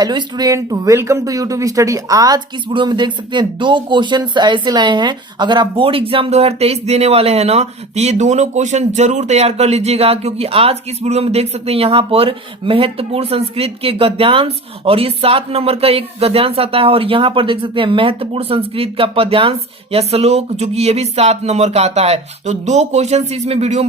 Hello student, welcome to YouTube study. आज की इस वीडियो में देख सकते हैं दो क्वेश्चंस ऐसे लाए हैं। अगर आप बोर्ड एग्जाम 2023 देने वाले हैं ना, तो ये दोनों क्वेश्चन जरूर तैयार कर लीजिएगा, क्योंकि आज की इस वीडियो में देख सकते हैं यहाँ पर महत्वपूर्ण संस्कृत के गद्यांश और ये 7 नंबर का एक गद्यांश आता है, और यहाँ पर देख सकते हैं महत्वपूर्ण संस्कृत का पद्यांश या श्लोक, जो कि ये भी 7 नंबर का आता है। तो दो क्वेश्चन इसमें वीडियो में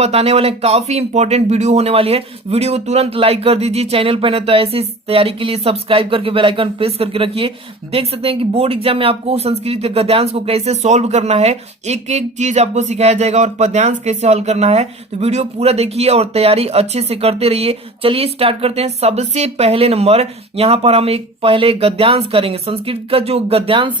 बताने वाले हैं, काफी इंपॉर्टेंट वीडियो होने वाली है। वीडियो को तुरंत लाइक कर दीजिए, चैनल पर नहीं तो ऐसी तैयारी के लिए सब्सक्राइब करके बेल आइकन प्रेस करके रखिए। देख सकते हैं कि बोर्ड एग्जाम में आपको संस्कृत के गद्यांश को कैसे सॉल्व करना है, एक एक चीज आपको सिखाया जाएगा, और पद्यांश कैसे हल करना है। तो वीडियो पूरा देखिए और तैयारी अच्छे से करते रहिए। चलिए स्टार्ट करते हैं। सबसे पहले नंबर यहाँ पर हम एक पहले गद्यांश करेंगे, संस्कृत का जो गद्यांश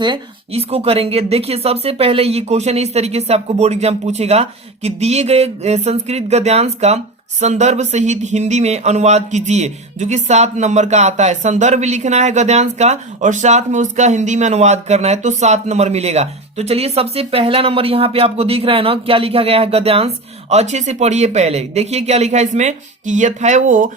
है इसको करेंगे। देखिए सबसे पहले ये क्वेश्चन इस तरीके से आपको बोर्ड एग्जाम पूछेगा कि दिए गए संस्कृत गद्यांश का संदर्भ सहित हिंदी में अनुवाद कीजिए, जो कि 7 नंबर का आता है। संदर्भ लिखना है गद्यांश का और साथ में उसका हिंदी में अनुवाद करना है, तो 7 नंबर मिलेगा। तो चलिए सबसे पहला नंबर यहाँ पे आपको दिख रहा है ना, क्या लिखा गया है गद्यांश, अच्छे से पढ़िए। पहले देखिए क्या लिखा है इसमें कि यथैव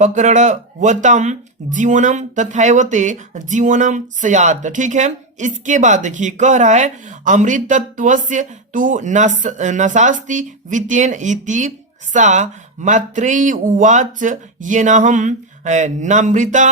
पकड़वतम जीवनम तथैवते जीवनम स्यात्। ठीक है, इसके बाद देखिए कह रहा है अमृतत्वस्य तु नशास्ति वितेन इति सा मात्रेयी उवाच येनाहम नामृता।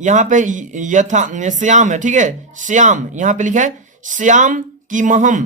यहाँ पे यथा श्याम है, ठीक है, श्याम यहाँ पे लिखा है श्याम किमहम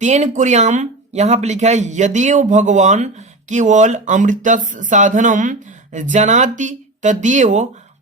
तेन कुर्याम। यहाँ पे लिखा है यदेव भगवान केवल अमृत साधनम जनाति तदेव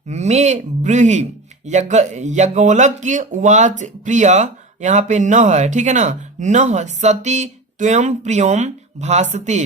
मे ब्रूहि यज्ञवल्क्य उवाच प्रिया। यहाँ पे न है, ठीक है ना, न सती त्वयं प्रियम भासते।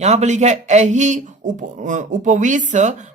यहाँ पर लिखा है एहि उपविश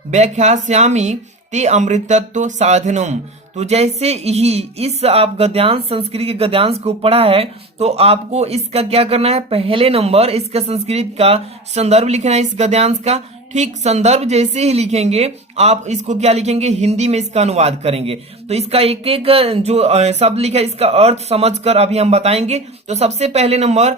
व्याख्यास्यामि ते अमृतत्व साधनम। तो जैसे ही इस आप गद्यांश संस्कृत के गद्यांश को पढ़ा है, तो आपको इसका क्या करना है, पहले नंबर इसका संस्कृत का संदर्भ लिखना है इस गद्यांश का। ठीक, संदर्भ जैसे ही लिखेंगे आप इसको क्या लिखेंगे, हिंदी में इसका अनुवाद करेंगे। तो इसका एक एक जो शब्द लिखा है इसका अर्थ समझकर अभी हम बताएंगे। तो सबसे पहले नंबर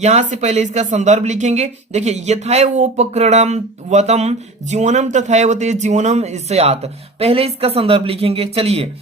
यहां से पहले इसका संदर्भ लिखेंगे। देखिए यथैव पकड़वतम जीवनम तथैवते जीवनम स्यात्, पहले इसका संदर्भ लिखेंगे। चलिए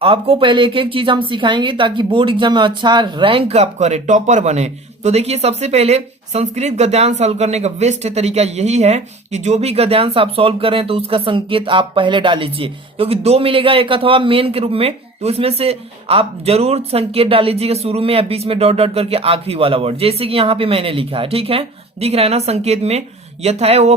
आपको पहले एक एक चीज हम सिखाएंगे ताकि बोर्ड एग्जाम में अच्छा रैंक आप करें, टॉपर बने। तो देखिए सबसे पहले संस्कृत गद्यांश सॉल्व करने का बेस्ट तरीका यही है कि जो भी गद्यांश आप सॉल्व कर रहे हैं तो उसका संकेत आप पहले डाल लीजिए, क्योंकि 2 मिलेगा, एक अथवा मेन के रूप में, तो उसमें से आप जरूर संकेत डाल लीजिएगा शुरू में या बीच में डॉट डॉट करके आखिरी वाला वर्ड, जैसे कि यहाँ पे मैंने लिखा है। ठीक है, दिख रहा है ना संकेत में, यथाय वो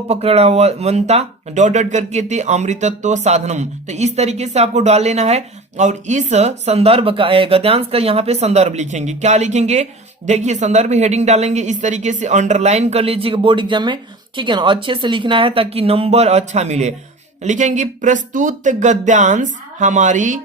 पकड़वंता डॉट डॉट करके ते अमृतत्व साधनम। तो इस तरीके से आपको डाल लेना है, और इस संदर्भ का गद्यांश का यहाँ पे संदर्भ लिखेंगे। क्या लिखेंगे, देखिए संदर्भ हेडिंग डालेंगे इस तरीके से, अंडरलाइन कर लीजिएगा बोर्ड एग्जाम में, ठीक है ना, अच्छे से लिखना है ताकि नंबर अच्छा मिले। लिखेंगे प्रस्तुत गद्यांश हमारी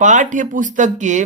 पाठ्य पुस्तक के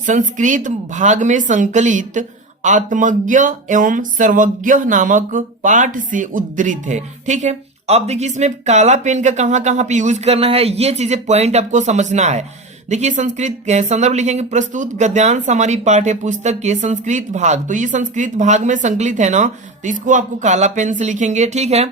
संस्कृत भाग में संकलित आत्मज्ञ एवं सर्वज्ञ नामक पाठ से उद्धृत है। ठीक है, अब देखिए इसमें काला पेन का कहां कहां पे यूज करना है, ये चीजें पॉइंट आपको समझना है। देखिए संस्कृत संदर्भ लिखेंगे प्रस्तुत गद्यांश हमारी पाठ्य पुस्तक के संस्कृत भाग, तो ये संस्कृत भाग में संकलित है ना, तो इसको आपको काला पेन से लिखेंगे। ठीक है,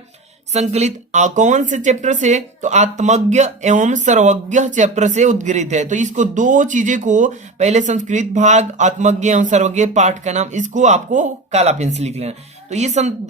संकलित कौन से चैप्टर से, तो आत्मज्ञ एवं सर्वज्ञ चैप्टर से उद्धृत है। तो इसको दो चीजें को पहले संस्कृत भाग आत्मज्ञ एवं सर्वज्ञ पाठ का नाम, इसको आपको काला पेन से लिख लेना। तो ये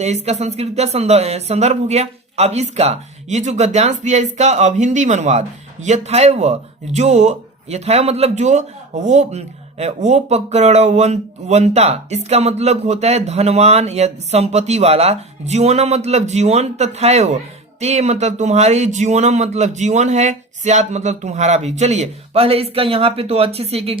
इसका संस्कृत का संदर्भ हो गया। अब इसका ये जो गद्यांश दिया इसका अब हिंदी में अनुवाद, यथैव, जो यथैव मतलब जो वो पकड़वंता, इसका मतलब होता है धनवान या संपत्ति वाला, जीवन मतलब जीवन, तथैव ते मतलब तुम्हारी, जीवनम मतलब जीवन है, स्यात् मतलब तुम्हारा भी। चलिए पहले इसका यहाँ पे तो अच्छे से एक एक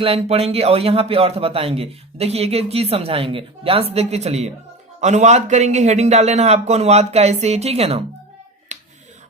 लाइन पढ़ेंगे और यहाँ पे अर्थ बताएंगे। देखिए एक एक चीज समझाएंगे, ध्यान से देखते चलिए। अनुवाद करेंगे, हेडिंग डाल लेना है आपको अनुवाद का ऐसे ही, ठीक है ना।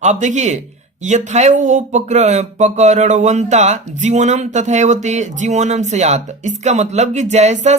अब देखिए यथैव वो पकड़वंता जीवनम तथैव ते जीवनम स्यात्, इसका मतलब कि जैसा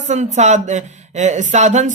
साधन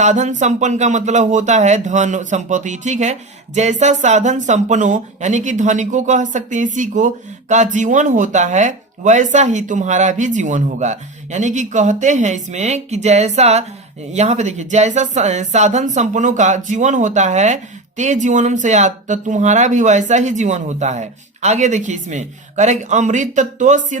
संपन्न का मतलब होता है धन संपत्ति। ठीक है, जैसा साधन संपन्न हो, यानी कि धनिकों कह सकते हैं इसी को, का जीवन होता है वैसा ही तुम्हारा भी जीवन होगा। यानी कि कहते हैं इसमें कि जैसा, यहाँ पे देखिए, जैसा साधन संपन्नों का जीवन होता है ते जीवनम स्यात्, तो तुम्हारा भी वैसा ही जीवन होता है। आगे देखिए इसमें कह रहा है कि अमृत तत्वस्य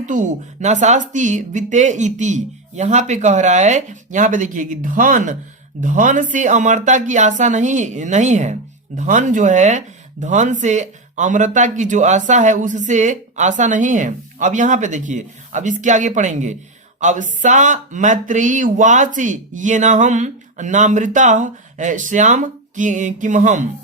तु नासास्ति विते इति। यहाँ पे कह रहा है, यहाँ पे देखिए कि धन से अमरता की आशा नहीं है। धन जो है, धन से अमरता की जो आशा है उससे आशा नहीं है। अब यहाँ पे देखिए, अब इसके आगे पढ़ेंगे। अब सा मैत्रेयी वाच ये नाहम नामृता श्याम किमहम।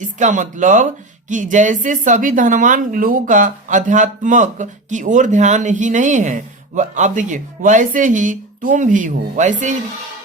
इसका मतलब कि जैसे सभी धनवान लोगों का अध्यात्मक की ओर ध्यान ही नहीं है, अब देखिए वैसे ही तुम भी हो। वैसे ही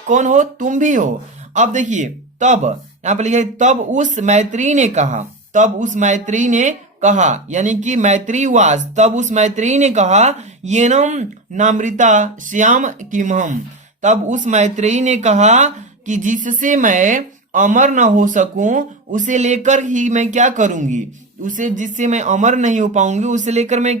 कौन हो? तुम भी हो। अब देखिए तब यहाँ पे लिखा है तब उस मैत्री ने कहा, तब उस मैत्री ने कहा, यानी कि मैत्री वास, तब उस मैत्री ने कहा येनम नामृता श्याम किमहम। तब उस मैत्री ने कहा कि जिससे मैं अमर न हो सकूं उसे लेकर ही मैं क्या करूंगी, उसे जिससे मैं अमर नहीं हो पाऊंगी उसे लेकर मैं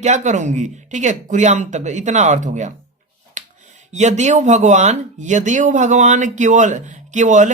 क्या करूंगी। ठीक है, कुरियाम तक इतना अर्थ हो गया। यदेव भगवान केवल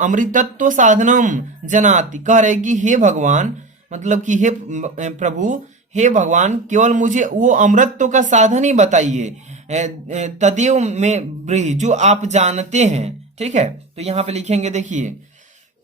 अमृतत्व साधनम जनाति। कह रहे कि हे भगवान, मतलब कि हे प्रभु, हे भगवान केवल मुझे वो अमृतत्व का साधन ही बताइए, तदेव में ब्रीहि, जो आप जानते हैं। ठीक है, तो यहाँ पे लिखेंगे देखिए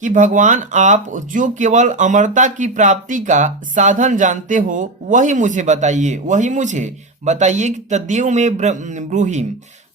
कि भगवान आप जो केवल अमरता की प्राप्ति का साधन जानते हो वही मुझे बताइए, वही मुझे बताइए कि तदेव में ब्रूहि,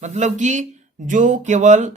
मतलब कि जो केवल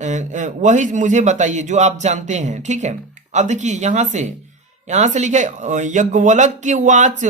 वही मुझे बताइए जो आप जानते हैं। ठीक है, अब देखिए यहाँ से लिखा है यज्ञवल्क्य वाच।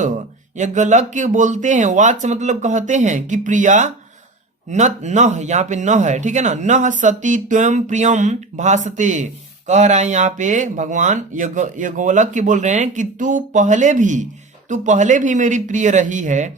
यज्ञवल्क्य बोलते हैं, वाच मतलब कहते हैं कि प्रिया न यहाँ पे न है, ठीक है ना, न सती त्वं प्रियम भासते। कह रहा है यहाँ पे भगवान यज्ञवल्क्य बोल रहे हैं कि तू पहले भी मेरी प्रिय रही है,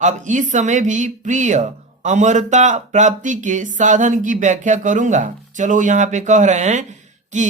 अब इस समय भी प्रिय अमरता प्राप्ति के साधन की व्याख्या करूंगा। चलो यहाँ पे कह रहे हैं कि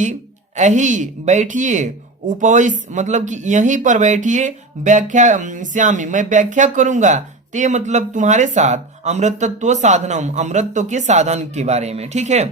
यही बैठिए उपवेश, मतलब कि यहीं पर बैठिए, व्याख्या श्यामी, मैं व्याख्या करूंगा, ते मतलब तुम्हारे साथ अमृतत्व साधनम, अमृतत्व के साधन के बारे में। ठीक है,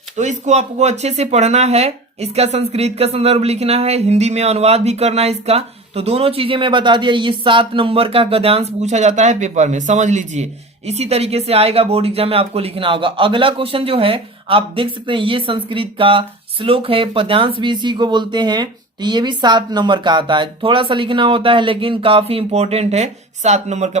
तो इसको आपको अच्छे से पढ़ना है, इसका संस्कृत का संदर्भ लिखना है, हिंदी में अनुवाद भी करना है इसका। तो दोनों चीजें मैं बता दिया। ये 7 नंबर का गद्यांश पूछा जाता है पेपर में, समझ लीजिए। इसी तरीके से आएगा बोर्ड एग्जाम में, आपको लिखना होगा। अगला क्वेश्चन जो है आप देख सकते हैं, ये संस्कृत का श्लोक है, पद्यांश भी इसी को बोलते हैं। तो ये भी 7 नंबर का आता है, थोड़ा सा लिखना होता है लेकिन काफी इंपॉर्टेंट है। 7 नंबर का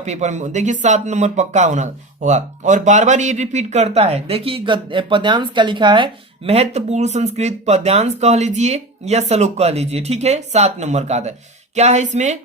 पेपर में देखिए 7 नंबर पक्का होना होगा, और बार बार ये रिपीट करता है। देखिए पद्यांश का लिखा है, महत्वपूर्ण संस्कृत पद्यांश कह लीजिए या श्लोक कह लीजिए। ठीक है, 7 नंबर का आता है। क्या है इसमें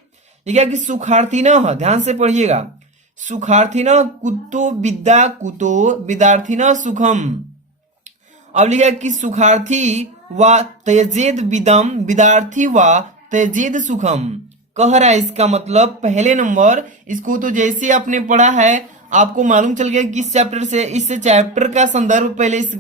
लिखा है कि सुखार्थिनः, ध्यान से पढ़िएगा, सुखार्थिनः कुतो विद्या कुतो विद्यार्थिनः सुखम। अब लिखा है कि सुखार्थी व त्यजेद विदम विद्यार्थी व त्यजेद सुखम। कह रहा है इसका मतलब पहले नंबर, इसको तो जैसे आपने पढ़ा है आपको मालूम चल गया कि इस चैप्टर से, इस चैप्टर का संदर्भ पहले इस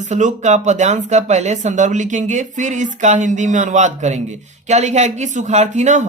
श्लोक का पद्यांश का पहले संदर्भ लिखेंगे, फिर इसका हिंदी में अनुवाद करेंगे। क्या लिखा है कि सुखार्थिनः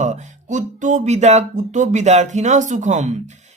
कुतो विद्यार्थिनः सुखम।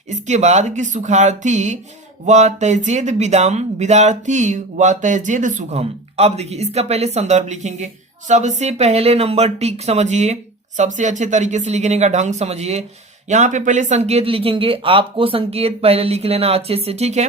इसके बाद कि सुखार्थी व त्यजेद विदम विद्यार्थी व त्यजेद सुखम। अब देखिए इसका पहले संदर्भ लिखेंगे। सबसे पहले नंबर टिक समझिए, सबसे अच्छे तरीके से लिखने का ढंग समझिए। यहाँ पे पहले संकेत लिखेंगे, आपको संकेत पहले लिख लेना अच्छे से। ठीक है,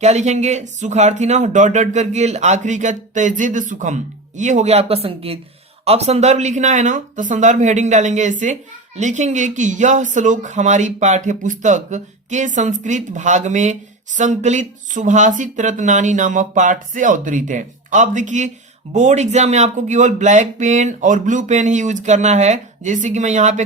क्या लिखेंगे, सुखार्थिनः डॉट डॉट करके आखिरी का त्यजेद सुखम, ये हो गया आपका संकेत। अब संदर्भ लिखना है ना, तो संदर्भ हेडिंग डालेंगे, ऐसे लिखेंगे कि यह श्लोक हमारी पाठ्य पुस्तक के संस्कृत भाग में संकलित सुभाषित रत्नानी नामक पाठ से अवतरित है। अब देखिए बोर्ड एग्जाम में आपको केवल ब्लैक पेन और ब्लू पेन ही यूज करना है। जैसे कि मैं यहाँ पे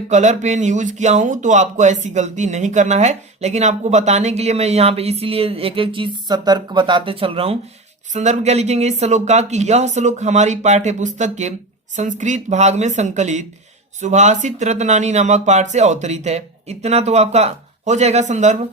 कलर पेन यूज किया हूं, तो आपको ऐसी गलती नहीं करना है, लेकिन आपको बताने के लिए मैं यहाँ पे इसीलिए एक एक चीज सतर्क बताते चल रहा हूँ। संदर्भ क्या लिखेंगे इस श्लोक का कि यह श्लोक हमारी पाठ्य पुस्तक के संस्कृत भाग में संकलित सुभाषित रत्नानी नामक पाठ से अवतरित है। इतना तो आपका हो जाएगा संदर्भ।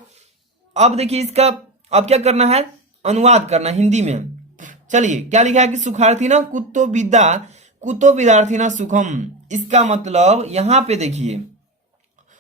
अब देखिए इसका अब क्या करना है, अनुवाद करना हिंदी में। चलिए क्या लिखा है कि सुखार्थिनः कुतो विद्यार्थिनः सुखम। इसका मतलब यहाँ पे देखिए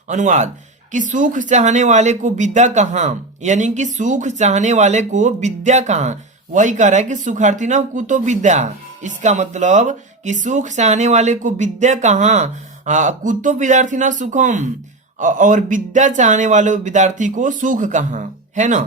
अनुवाद कि सुख चाहने वाले को विद्या कहाँ, यानी कि सुख चाहने वाले को विद्या कहाँ, वही कह रहा है कि सुखार्थिनः कुतो विद्या। इसका मतलब कि सुख चाहने वाले को विद्या कहाँ, कुतो विद्यार्थी ना सुखम, और विद्या चाहने वाले विद्यार्थी को सुख कहाँ, है ना।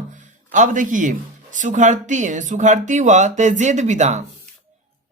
अब देखिए, सुखार्थी व तेजेद विदा,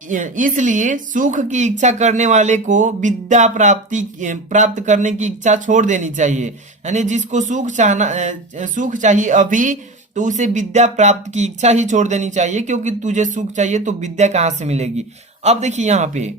इसलिए सुख की इच्छा करने वाले को विद्या प्राप्त करने की इच्छा छोड़ देनी चाहिए। यानी जिसको सुख चाहिए अभी, तो उसे विद्या प्राप्त की इच्छा ही छोड़ देनी चाहिए, क्योंकि तुझे सुख चाहिए तो विद्या कहाँ से मिलेगी। अब देखिए यहाँ पे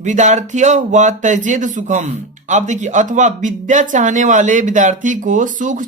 विद्यार्थी व त्यजेद सुखम, अब देखिए अथवा विद्या चाहने वाले विद्यार्थी को सुख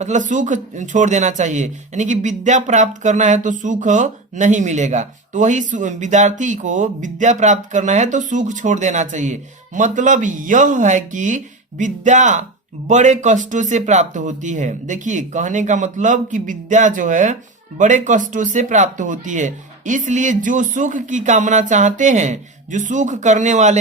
मतलब सुख छोड़ देना चाहिए, यानी कि विद्या प्राप्त करना है तो सुख नहीं मिलेगा, तो वही विद्यार्थी को विद्या प्राप्त करना है तो सुख छोड़ देना चाहिए। मतलब यह है कि विद्या बड़े कष्टों से प्राप्त होती है। देखिए कहने का मतलब कि विद्या जो है बड़े कष्टों से प्राप्त होती है, इसलिए जो सुख की कामना चाहते हैं, जो सुख करने वाले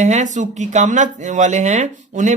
हैं, सुख की कामना वाले हैं, उन्हें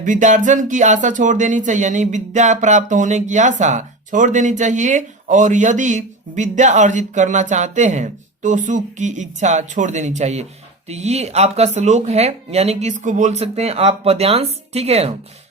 विद्यार्जन की आशा छोड़ देनी चाहिए, यानी विद्या प्राप्त होने की आशा छोड़ देनी चाहिए। और यदि विद्या अर्जित करना चाहते हैं तो सुख की इच्छा छोड़ देनी चाहिए। तो ये आपका श्लोक है, यानी कि इसको बोल सकते हैं आप पद्यांश, ठीक है।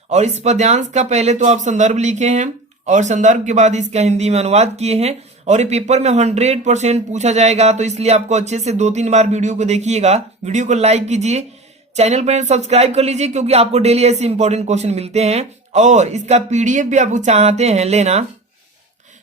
और इस पद्यांश का पहले तो आप संदर्भ लिखे हैं और संदर्भ के बाद इसका हिंदी में अनुवाद किए हैं, और ये पेपर में 100% पूछा जाएगा, तो इसलिए आपको अच्छे से 2-3 बार वीडियो को देखिएगा। वीडियो को लाइक कीजिए, चैनल पर सब्सक्राइब कर लीजिए, क्योंकि आपको डेली ऐसे इंपॉर्टेंट क्वेश्चन मिलते हैं। और इसका पीडीएफ भी आप चाहते हैं लेना,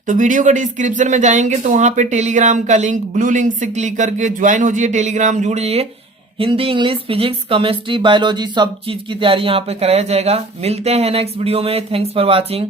तो वीडियो का डिस्क्रिप्शन में जाएंगे तो वहां पे टेलीग्राम का लिंक, ब्लू लिंक से क्लिक करके ज्वाइन हो जाइए, टेलीग्राम जुड़ जाइए। Hindi, English, physics, chemistry, biology सब चीज की तैयारी यहाँ पे कराया जाएगा। मिलते हैं नेक्स्ट वीडियो में। Thanks for watching.